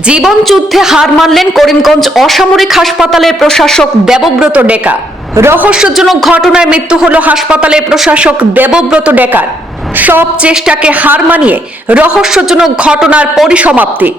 জীবন যুদ্ধে হার মানলেন করিমগঞ্জ অসামরিক হাসপাতালের প্রশাসক দেবব্রত ডেকা। রহস্যজনক ঘটনায় মৃত্যু হলো হাসপাতালের প্রশাসক দেবব্রত ডেকার। সব চেষ্টাকে হার মানিয়ে রহস্যজনক ঘটনার পরিসমাপ্তি।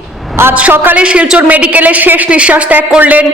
আজ সকালে শিলচর মেডিকেলে শেষ নিঃশ্বাস ত্যাগ করলেন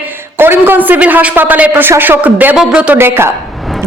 করিমগঞ্জ সিভিল হাসপাতালের প্রশাসক দেবব্রত ডেকা।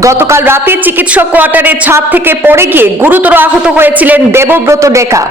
গতকাল রাতে চিকিৎসক কোয়ার্টারের ছাদ থেকে পড়ে গিয়ে গুরুতর আহত হয়েছিলেন দেবব্রত ডেকা।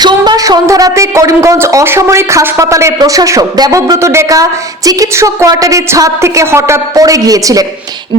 সোমবার সন্ধ্যা রাতে করিমগঞ্জ অসামরিক হাসপাতালের প্রশাসক দেবব্রত ডেকা চিকিৎসক কোয়ার্টারের ছাদ থেকে হঠাৎ পড়ে গিয়েছিলেন।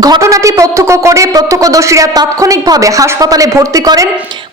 ঘটনাটি প্রত্যক্ষ করে প্রত্যক্ষদর্শীরা তাৎক্ষণিকভাবে হাসপাতালে ভর্তি করেন।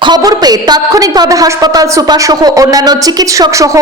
খবর পেয়ে তাৎক্ষণিকভাবে হাসপাতাল সুপার সহ অন্যান্য চিকিৎসক সহ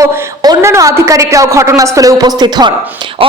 অন্যান্য আধিকারিকরাও ঘটনাস্থলে উপস্থিত হন।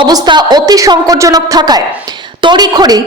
অবস্থা অতি সংকটজনক থাকায় তড়িঘড়ি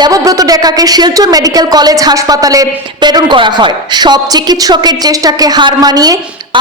দেবব্রত ডেকাকে শিলচর মেডিকেল কলেজ হাসপাতালে প্রেরণ করা হয়। সব চিকিৎসকের চেষ্টাকে হার মানিয়ে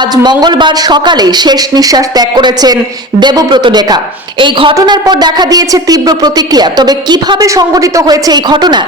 আজ মঙ্গলবার সকালে শেষ নিঃশ্বাস ত্যাগ করেছেন দেবব্রত ডেকা। এই ঘটনার পর দেখা দিয়েছে তীব্র প্রতিক্রিয়া। তবে কিভাবে সংঘটিত হয়েছে এই ঘটনা,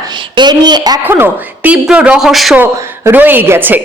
এ নিয়ে এখনো তীব্র রহস্য রয়ে গেছে।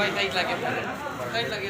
Baik, baik lagi.